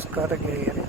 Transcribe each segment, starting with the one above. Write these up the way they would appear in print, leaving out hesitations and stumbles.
ನಮಸ್ಕಾರ ಗೆಳೆಯರೆ.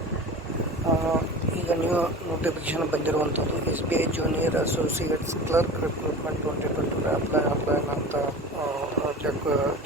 ಈಗ ನೀವು ನೋಟಿಫಿಕೇಶನ್ ಬಂದಿರುವಂಥದ್ದು SBI junior associates clerk recruitment 2020 apply ಅಂತ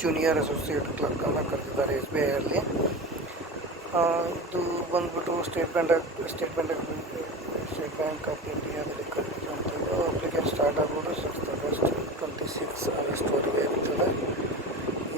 ಜೂನಿಯರ್ ಅಸೋಸಿಯೇಟ್ ಕ್ಲರ್ಕನ್ನು ಕರೆದಿದ್ದಾರೆ SBI ಅಲ್ಲಿ. ಇದು ಬಂದ್ಬಿಟ್ಟು ಸ್ಟೇಟ್ ಬ್ಯಾಂಕ್ ಆಫ್ ಇಂಡಿಯಾದಲ್ಲಿ ಕರೆದಿರುವಂಥದ್ದು. ಅಪ್ಲಿಕೇಶನ್ ಸ್ಟಾರ್ಟ್ ಆಗೋದು 6 ಆಗಸ್ಟ್ 26 ಆಗಸ್ಟ್ವರೆಗೆ ಇರ್ತದೆ.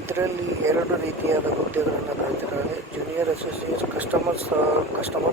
ಇದರಲ್ಲಿ 2 ರೀತಿಯಾದ ಹುದ್ದೆಗಳನ್ನು ಕರೆದಿದ್ದಾರೆ. Junior associate customer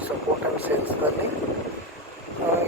support and ಸೇಲ್ಸ್ನಲ್ಲಿ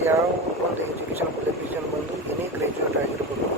ಯಾವ ಒಂದು ಎಜುಕೇಷನ್ ಕ್ವಾಲಿಫಿಕೇಷನ್ ಬಂದು ಎನಿ ಗ್ರ್ಯಾಜುಯೇಟ್ ಆಗಿರ್ಬೋದು,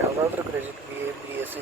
ಯಾವುದಾದ್ರೂ ಗ್ರ್ಯಾಜುಯೇಟ್ BA BSc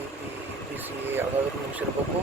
BCA ಯಾವುದಾದ್ರೂ ಮುಗಿಸಿರ್ಬೇಕು.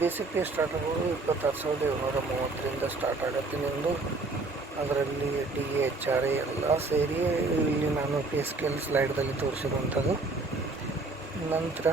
ಬೇಸಿಕ್ ಪೇ ಸ್ಟಾರ್ಟ್ ಆಗೋದು 26,730ರಿಂದ ಸ್ಟಾರ್ಟ್ ಆಗುತ್ತೆ ನಿಮ್ಮದು. ಅದರಲ್ಲಿ DA HRA ಎಲ್ಲ ಸೇರಿ ಇಲ್ಲಿ ನಾನು ಪೇ ಸ್ಕೇಲ್ ಸ್ಲೈಡ್ದಲ್ಲಿ ತೋರಿಸಿರುವಂಥದ್ದು. ನಂತರ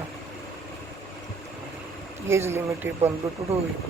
ಏಜ್ ಲಿಮಿಟ್ ಬಂದ್ಬಿಟ್ಟು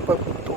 20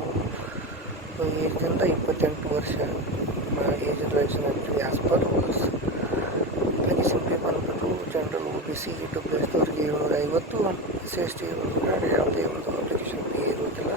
ಏಜ್ದಿಂದ 28 ವರ್ಷ age reservation as per rules. Application fee ಬಂದ್ಬಿಟ್ಟು ಜನರಲ್ OBC EWS ಅವರಿಗೆ 750, SC ST ಯಾವುದೇ ಒಂದು ಅಪ್ಲಿಕೇಶನ್ ಫೀ ಇರುವುದಿಲ್ಲ.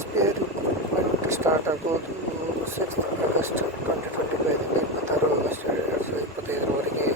SBI ರಿಕ್ರೂಟ್ಮೆಂಟ್ ಸ್ಟಾರ್ಟ್ ಆಗೋದು 6 ಆಗಸ್ಟ್ 2025ರಿಂದ 26 ಆಗಸ್ಟ್ 2025ರವರೆಗೆ